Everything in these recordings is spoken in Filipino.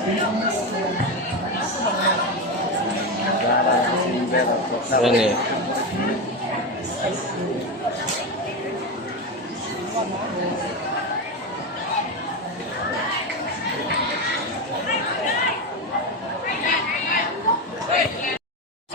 Ini.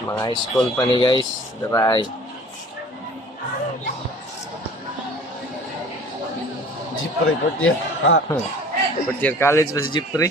Mga high school pa ni guys, daray. Jipre, portier. Ha? Portier college ba si Jipre?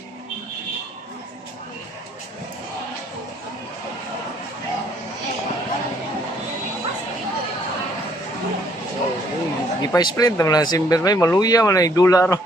Di pa sprint naman ang Simber may maluya man ay dula ro.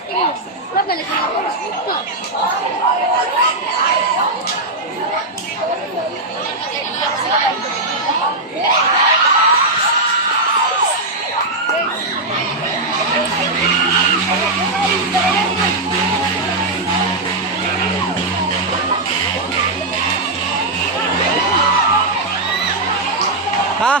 Ha?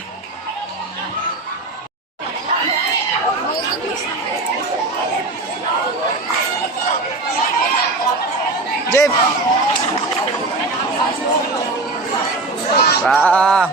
Jeep. Ah.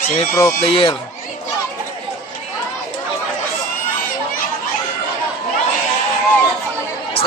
Semi-pro of the year.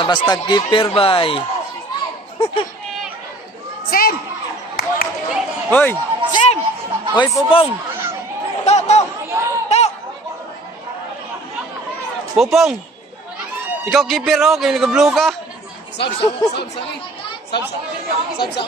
Basta keeper bay. Sem! Hoy, Sem! hoy Pupong. To! Pupong. Ikaw keeper oh, kaya naka-blue ka. Sab.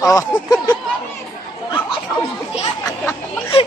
Oh.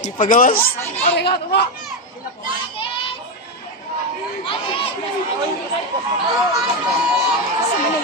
Ipagawas. Arigato mo!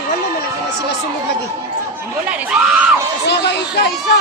Wala na lang sila sulog lagi. Wala na sila. Isa.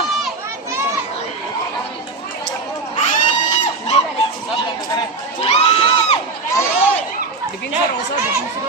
Defensor also, defensor.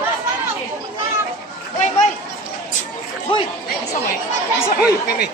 Hoy! Isa pere.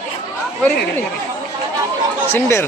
Simber.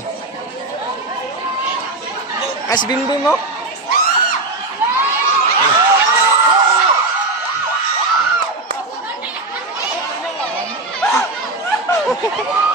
As bimbing mo.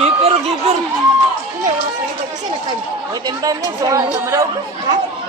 Keeper. Kasi nag-time. Wait and time mo. Sa madaw.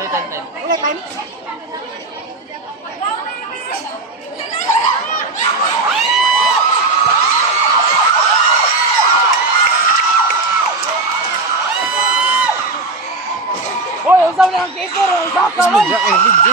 Wait and time. Wala time. Hoy, usaw na ang keeper. Usaw ka lang. Video.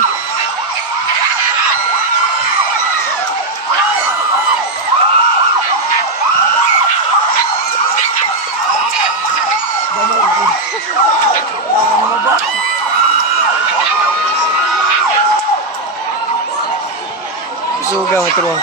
Suga mo turuan.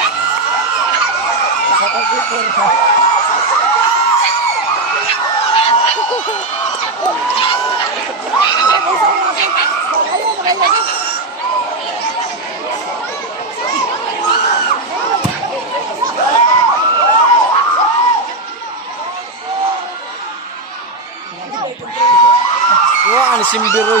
Wah, ini Simber oi.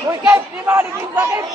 Hoy, Kev. Di ba ka sa Kev?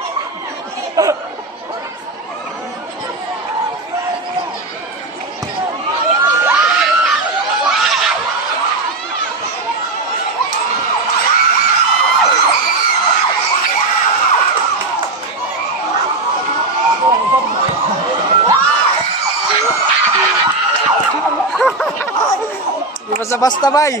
Di basta-basta bay.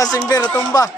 tumba simber, tumba.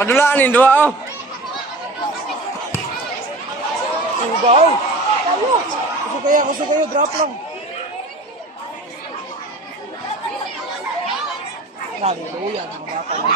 Padulaanin dua oh. Ubaw. Gusto kayo, drop lang. Hallelujah, ang mga pala.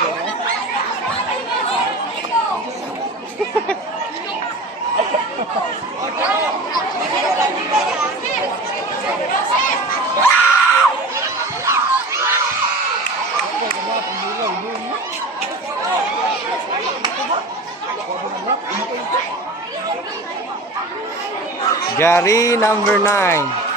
Jari number 9.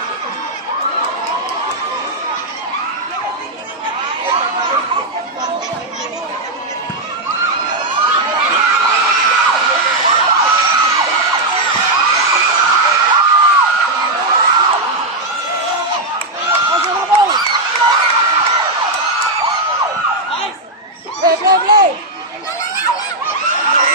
Play.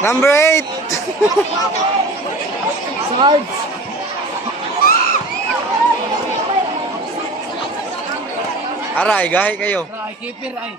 Number 8. Sarge. Aray, gahi kayo. Ay, keeper ay.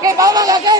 Okay, bawang lagi.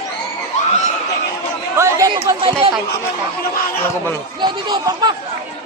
Hoy, okay, pagpantay yan. Ano ko balo? Dito, pakpak.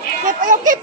Kip, ayaw, kip.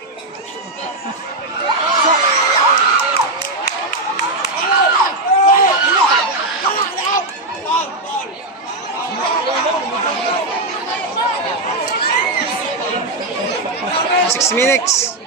Six minutes.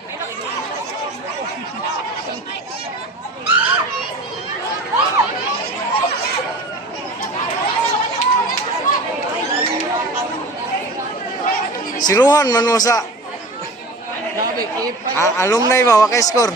Siruhan man mo sa Grabe, kip. alumni ba wakay score.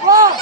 Wow!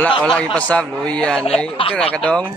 Wala ipasab luyan ay okay ra ka dong.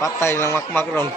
Patay ng makmak ron.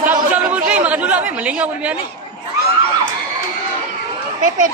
Usap mo kay makadula may malingaw mo niyan eh. Pepe.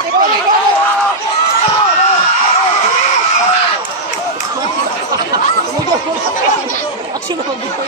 Action mo dito.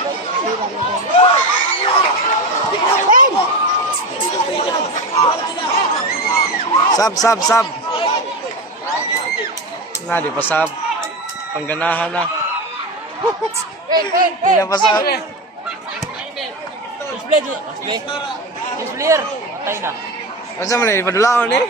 Sab. Na di pa sab. Pangganahan na. Hindi na pa sab. Display. Displayer. Patay na. Asa man ni padulaon ni?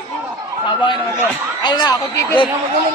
Sabangin naman ko. Ayun na, ako keeper.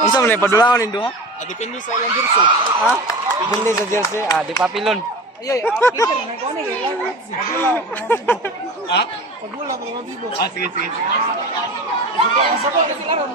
Unsa man padulaon nindo ha? Depende sa ilang jersey. Ha? Depende sa jersey. Ah, di papilon. Ay, ako keeper. May kone. Ha? Pagmula ko mga bibo. Sige, sige. Sabang kasi laro.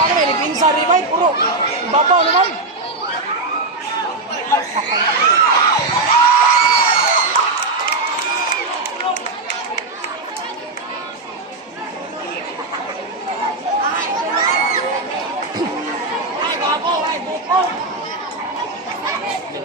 Ano may pinsa rin ba? Puro babaw naman.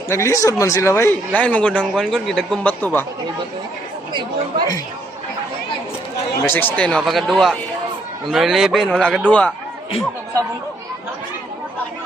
Naglisod man sila bay. Lain man gud ang kuan gud gidagkong bato ba? Number 16 wala ka duwa. Number 11 wala ka duwa.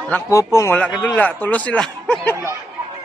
Anak pupong wala ka dula, tulos sila.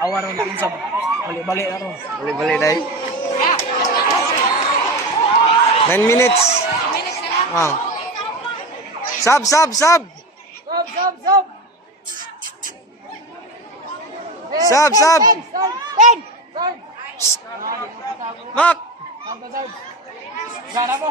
Awar ng pinsa. Balik-balik na to. Bali-bali dai. 9 minutes. Ah. Sub. Sub. Sub. Ben! Mak. Gana po.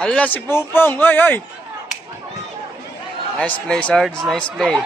Ala si Pupong. Oy. Nice play, Sarge. Nice play.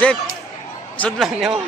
Jeff. Pasudlan niyo.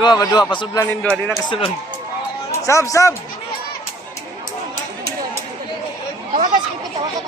Dua. Pasudlanin dua. Di na kasunod. Sub. Tawagan, skip it. Tawagan.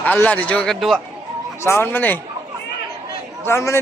Allah, di juga kedua. Saan man eh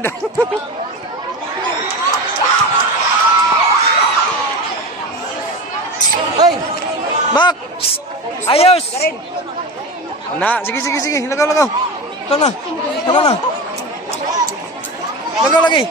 daw. Hey, Mak. Ayos. Nah, sige. Lagaw. Ito na. Lagaw lagi.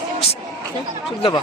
Sudah ba?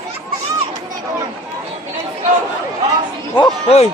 Oh, hoy.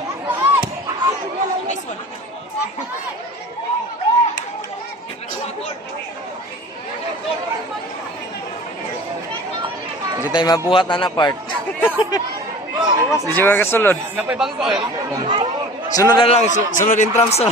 Hindi tayo mabuhat na part. Hindi siya kasulod. Napay bangko eh. Sunod na lang, sunod in trams na.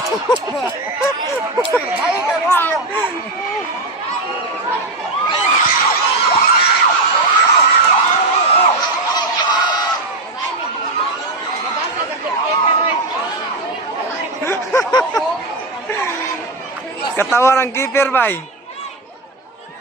Katawa ng keeper, bay.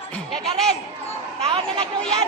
Gagarin! Taon na nagluyan!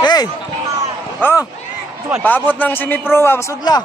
Hey! Oh! Paabot ng semi-pro, pasudla.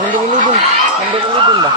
Ang dumilidin ba?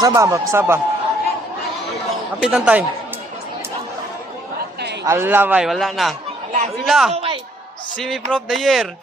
Pasaba. Kapit ang time. Allah, bay, wala na. Wala. Semi-pro of the year.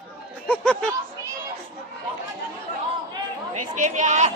Nice game yan.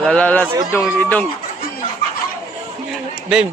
Lala, si Idong. Bim,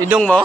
Idong mo.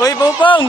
Uy, Pupong!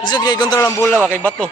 Isod kay kontrol ang bola ba kay bato.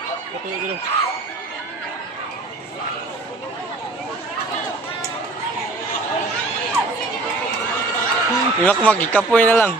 Iwak magikapoy na lang.